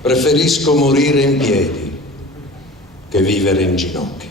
Preferisco morire in piedi che vivere in ginocchio.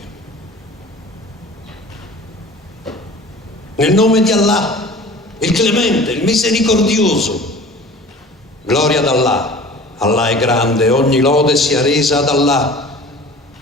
Nel nome di Allah, il clemente, il misericordioso. Gloria ad Allah. Allah è grande, ogni lode sia resa ad Allah.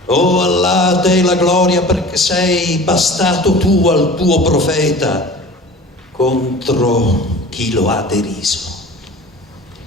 Oh Allah, a te la gloria perché sei bastato tu al tuo profeta contro chi lo ha deriso.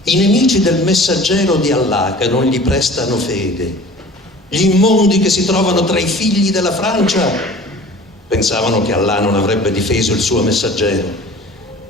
I nemici del messaggero di Allah che non gli prestano fede, gli immondi che si trovano tra i figli della Francia, pensavano che Allah non avrebbe difeso il suo messaggero,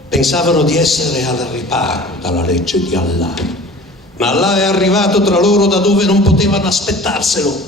pensavano di essere al riparo dalla legge di Allah, ma Allah è arrivato tra loro da dove non potevano aspettarselo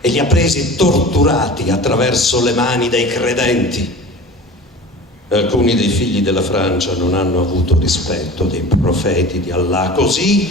e li ha presi torturati attraverso le mani dei credenti. Alcuni dei figli della Francia non hanno avuto rispetto dei profeti di Allah, così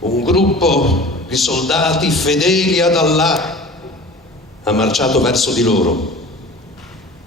un gruppo di soldati fedeli ad Allah ha marciato verso di loro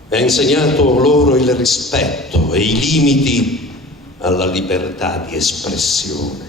e ha insegnato loro il rispetto e i limiti alla libertà di espressione.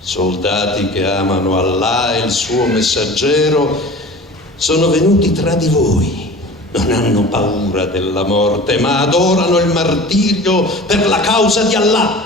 Soldati che amano Allah e il suo messaggero sono venuti tra di voi. Non hanno paura della morte, ma adorano il martirio per la causa di Allah.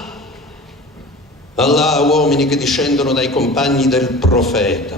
Allah, uomini che discendono dai compagni del profeta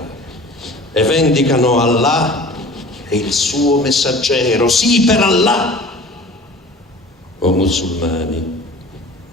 e vendicano Allah e il suo messaggero. Sì, per Allah. O musulmani,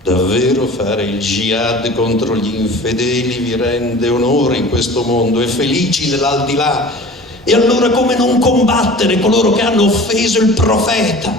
davvero fare il jihad contro gli infedeli vi rende onore in questo mondo e felici nell'aldilà. E allora come non combattere coloro che hanno offeso il profeta,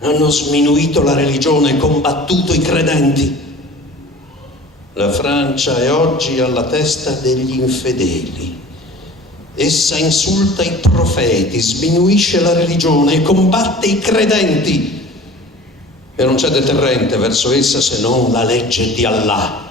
hanno sminuito la religione e combattuto i credenti? La Francia è oggi alla testa degli infedeli. Essa insulta i profeti, sminuisce la religione e combatte i credenti. E non c'è deterrente verso essa se non la legge di Allah.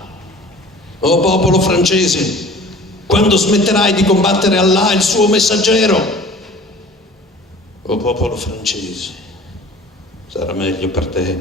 O popolo francese, quando smetterai di combattere Allah e il suo messaggero? O popolo francese, sarà meglio per te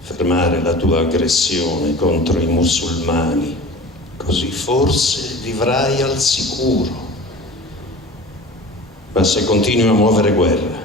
fermare la tua aggressione contro i musulmani, così forse vivrai al sicuro. Ma se continui a muovere guerra,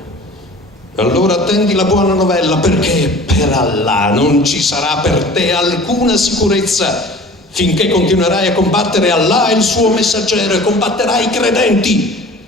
allora attendi la buona novella, perché per Allah non ci sarà per te alcuna sicurezza finché continuerai a combattere Allah e il suo messaggero e combatterai i credenti.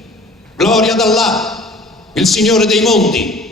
Gloria ad Allah, il Signore dei monti.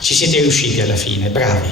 Ci siete riusciti alla fine, bravi.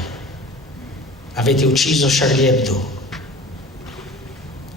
Avete ucciso Charlie Hebdo.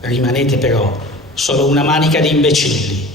Rimanete però solo una manica di imbecilli,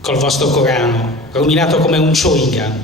col vostro Corano rovinato come un chewing gum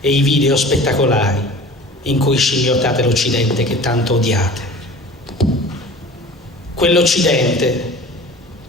e i video spettacolari in cui scimmiottate l'Occidente che tanto odiate. Quell'Occidente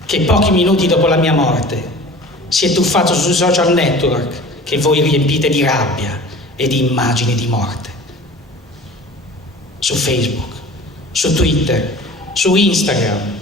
che pochi minuti dopo la mia morte si è tuffato sui social network che voi riempite di rabbia e di immagini di morte. Su Facebook, su Twitter, su Instagram,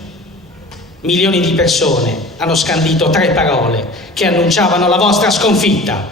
milioni di persone hanno scandito 3 parole che annunciavano la vostra sconfitta: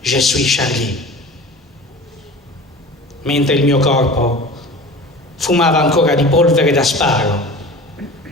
Je suis Charlie. Mentre il mio corpo fumava ancora di polvere da sparo,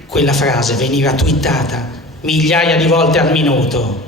quella frase veniva twittata migliaia di volte al minuto: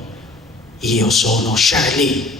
io sono Charlie.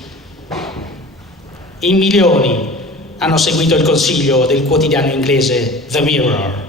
In milioni hanno seguito il consiglio del quotidiano inglese The Mirror.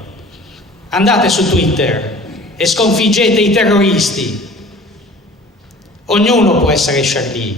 Andate su Twitter e sconfiggete i terroristi. Ognuno può essere Charlie.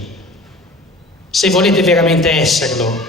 Se volete veramente esserlo,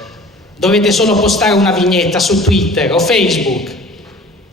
dovete solo postare una vignetta su Twitter o Facebook,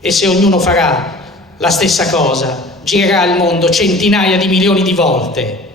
e se ognuno farà la stessa cosa, girerà il mondo centinaia di milioni di volte.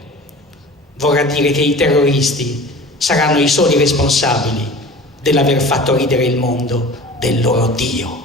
Vorrà dire che i terroristi saranno i soli responsabili dell'aver fatto ridere il mondo del loro Dio.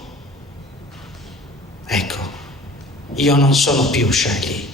Ecco, io non sono più Charlie,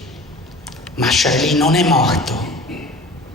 ma Charlie non è morto,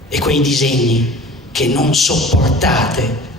e quei disegni che non sopportate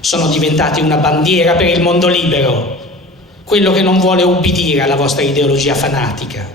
sono diventati una bandiera per il mondo libero, quello che non vuole ubbidire alla vostra ideologia fanatica,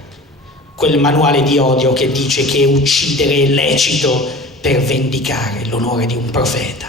quel manuale di odio che dice che uccidere è lecito per vendicare l'onore di un profeta.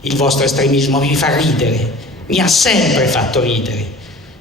Il vostro estremismo mi fa ridere, mi ha sempre fatto ridere,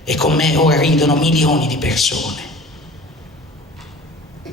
e con me ora ridono milioni di persone,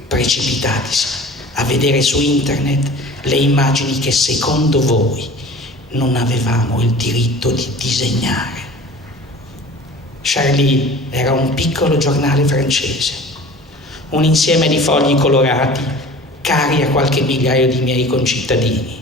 precipitatisi a vedere su internet le immagini che secondo voi non avevamo il diritto di disegnare. Charlie era un piccolo giornale francese, un insieme di fogli colorati cari a qualche migliaio di miei concittadini,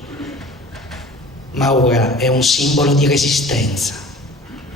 ma ora è un simbolo di resistenza,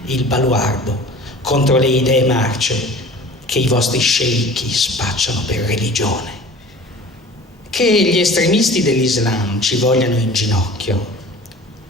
il baluardo contro le idee marce che i vostri sceicchi spacciano per religione. Che gli estremisti dell'Islam ci vogliano in ginocchio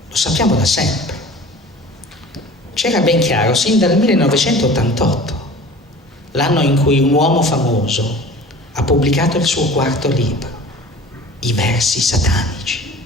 lo sappiamo da sempre. C'era ben chiaro sin dal 1988, l'anno in cui un uomo famoso ha pubblicato il suo quarto libro, I versi satanici,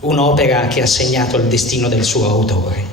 un'opera che ha segnato il destino del suo autore,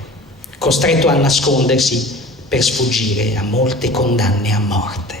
costretto a nascondersi per sfuggire a molte condanne a morte.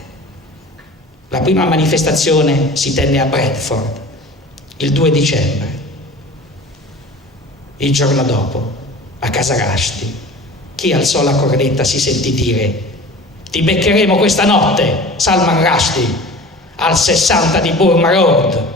La prima manifestazione si tenne a Bradford il 2 dicembre. Il giorno dopo, a casa Rushdie, chi alzò la cornetta si sentì dire: «Ti beccheremo questa notte, Salman Rushdie, al 60 di Burma Road».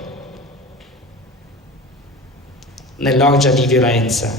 Nell'orgia di violenza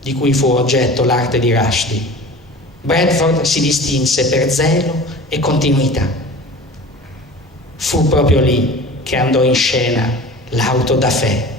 di cui fu oggetto l'arte di Rushdie, Bradford si distinse per zelo e continuità. Fu proprio lì che andò in scena l'auto da fè,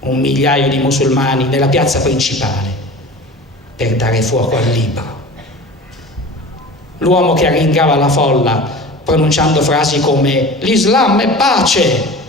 1 migliaio di musulmani nella piazza principale per dare fuoco al libro. L'uomo che arringava la folla pronunciando frasi come «L'Islam è pace»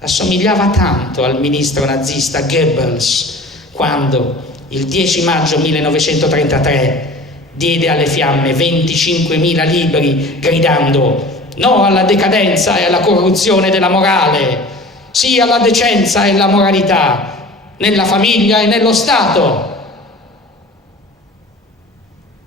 assomigliava tanto al ministro nazista Goebbels quando, il 10 maggio 1933, diede alle fiamme 25.000 libri gridando «No alla decadenza e alla corruzione della morale, sì alla decenza e alla moralità, nella famiglia e nello Stato».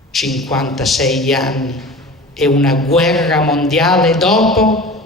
56 anni e una guerra mondiale dopo,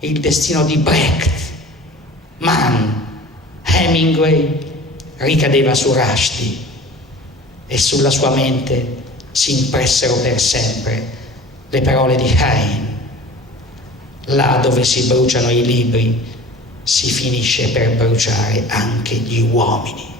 il destino di Brecht, Mann, Hemingway ricadeva su Rushdie e sulla sua mente si impressero per sempre le parole di Heine: là dove si bruciano i libri si finisce per bruciare anche gli uomini.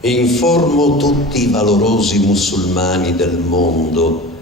Informo tutti i valorosi musulmani del mondo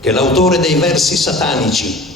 che l'autore dei versi satanici,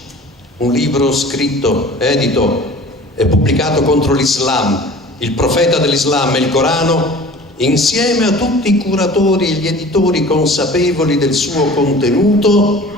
un libro scritto, edito e pubblicato contro l'Islam, il profeta dell'Islam e il Corano, insieme a tutti i curatori e gli editori consapevoli del suo contenuto,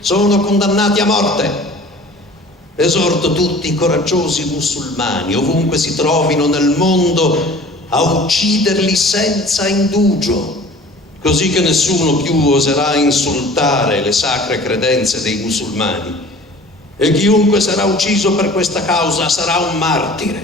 sono condannati a morte. Esorto tutti i coraggiosi musulmani, ovunque si trovino nel mondo, a ucciderli senza indugio, così che nessuno più oserà insultare le sacre credenze dei musulmani. E chiunque sarà ucciso per questa causa sarà un martire.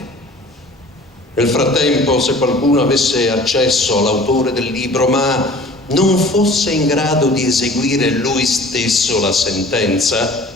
Nel frattempo, se qualcuno avesse accesso all'autore del libro ma non fosse in grado di eseguire lui stesso la sentenza,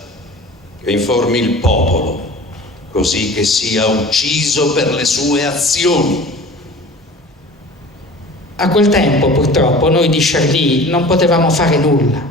che informi il popolo, così che sia ucciso per le sue azioni. A quel tempo, purtroppo, noi di Charlie non potevamo fare nulla.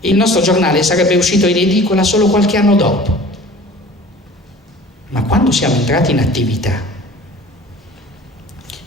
Il nostro giornale sarebbe uscito in edicola solo qualche anno dopo. Ma quando siamo entrati in attività,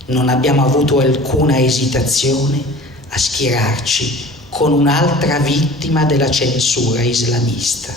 non abbiamo avuto alcuna esitazione a schierarci con un'altra vittima della censura islamista,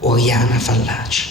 Oriana Fallaci.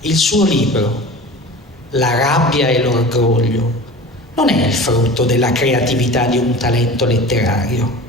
Il suo libro, La rabbia e l'orgoglio, non è il frutto della creatività di un talento letterario.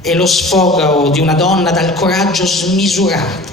È lo sfogo di una donna dal coraggio smisurato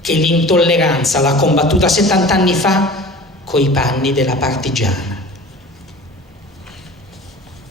che l'intolleranza l'ha combattuta 70 anni fa coi panni della partigiana.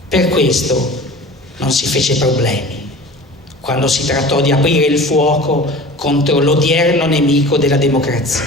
Per questo non si fece problemi quando si trattò di aprire il fuoco contro l'odierno nemico della democrazia,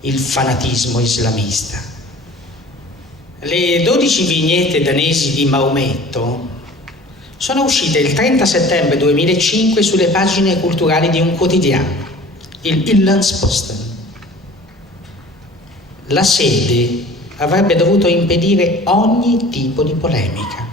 il fanatismo islamista. Le 12 vignette danesi di Maometto sono uscite il 30 settembre 2005 sulle pagine culturali di un quotidiano, il Jyllands-Posten. La sede avrebbe dovuto impedire ogni tipo di polemica.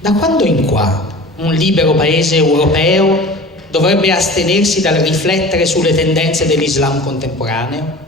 Da quando in qua un libero paese europeo dovrebbe astenersi dal riflettere sulle tendenze dell'Islam contemporaneo?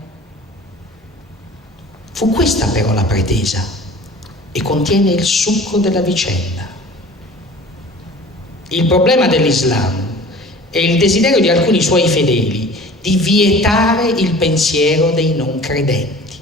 Fu questa però la pretesa e contiene il succo della vicenda. Il problema dell'Islam è il desiderio di alcuni suoi fedeli di vietare il pensiero dei non credenti.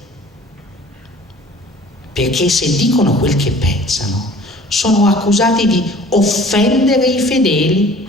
Perché se dicono quel che pensano, sono accusati di offendere i fedeli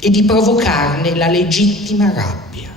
e di provocarne la legittima rabbia.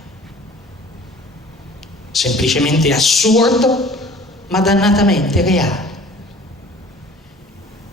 Semplicemente assurdo, ma dannatamente reale.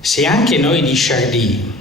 Se anche noi di Charlie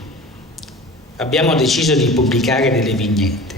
abbiamo deciso di pubblicare delle vignette,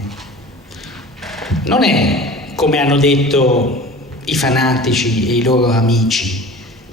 non è, come hanno detto i fanatici e i loro amici,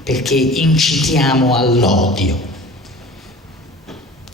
perché incitiamo all'odio.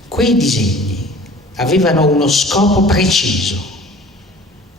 Quei disegni avevano uno scopo preciso: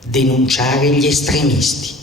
denunciare gli estremisti.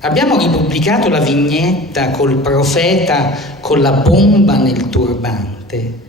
Abbiamo ripubblicato la vignetta col profeta con la bomba nel turbante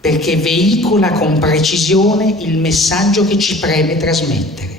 perché veicola con precisione il messaggio che ci preme trasmettere.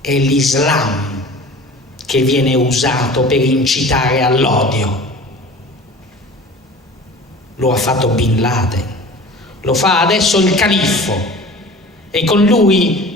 È l'Islam che viene usato per incitare all'odio. Lo ha fatto Bin Laden, lo fa adesso il califfo e con lui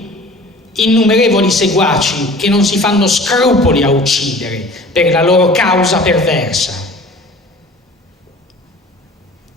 innumerevoli seguaci che non si fanno scrupoli a uccidere per la loro causa perversa.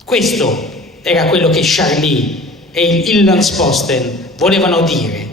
Questo era quello che Charlie e il Jyllands-Posten volevano dire,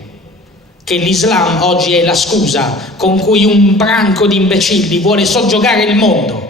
che l'Islam oggi è la scusa con cui un branco di imbecilli vuole soggiogare il mondo.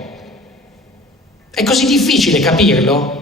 È così difficile capirlo?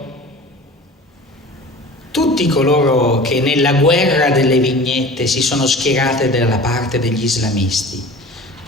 Tutti coloro che nella guerra delle vignette si sono schierate dalla parte degli islamisti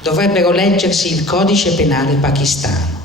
dovrebbero leggersi il codice penale pakistano.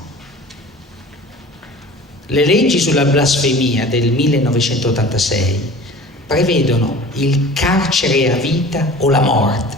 Le leggi sulla blasfemia del 1986 prevedono il carcere a vita o la morte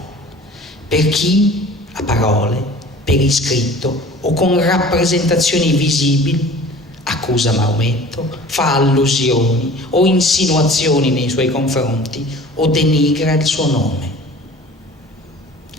per chi, a parole, per iscritto o con rappresentazioni visibili, accusa Maometto, fa allusioni o insinuazioni nei suoi confronti o denigra il suo nome.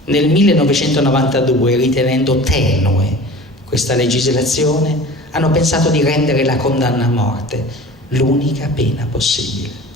Nel 1992, ritenendo tenue questa legislazione, hanno pensato di rendere la condanna a morte l'unica pena possibile.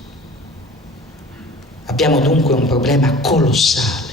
Abbiamo dunque un problema colossale.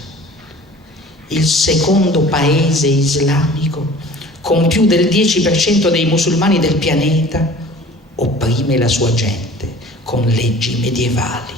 Il secondo paese islamico con più del 10% dei musulmani del pianeta opprime la sua gente con leggi medievali.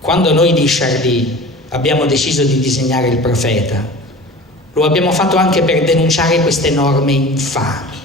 Quando noi di Charlie abbiamo deciso di disegnare il profeta, lo abbiamo fatto anche per denunciare queste norme infami.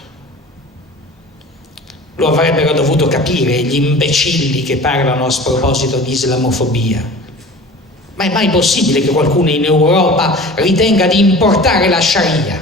Lo avrebbero dovuto capire gli imbecilli che parlano a sproposito di islamofobia. Ma è mai possibile che qualcuno in Europa ritenga di importare la Sharia?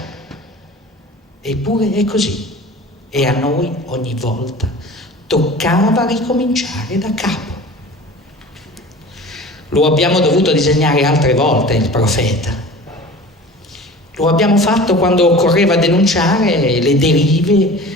Eppure è così. E a noi ogni volta toccava ricominciare da capo. Lo abbiamo dovuto disegnare altre volte il profeta. Lo abbiamo fatto quando occorreva denunciare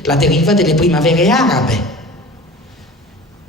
la deriva delle primavere arabe.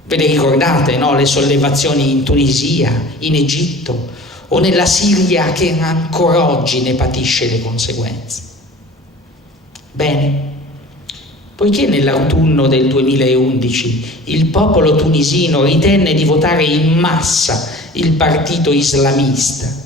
Ve le ricordate, no? Le sollevazioni in Tunisia, in Egitto o nella Siria che ancora oggi ne patisce le conseguenze. Bene, poiché nell'autunno del 2011 il popolo tunisino ritenne di votare in massa il partito islamista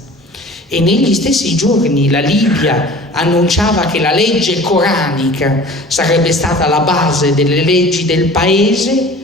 e negli stessi giorni la Libia annunciava che la legge coranica sarebbe stata la base delle leggi del paese,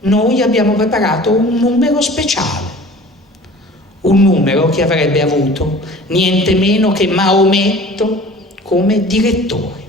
noi abbiamo preparato un numero speciale, un numero che avrebbe avuto niente meno che Maometto come direttore.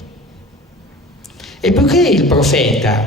E poiché il profeta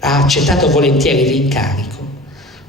ha accettato volentieri l'incarico,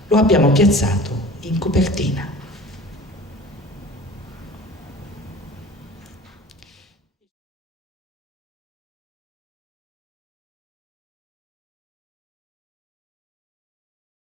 lo abbiamo piazzato in copertina.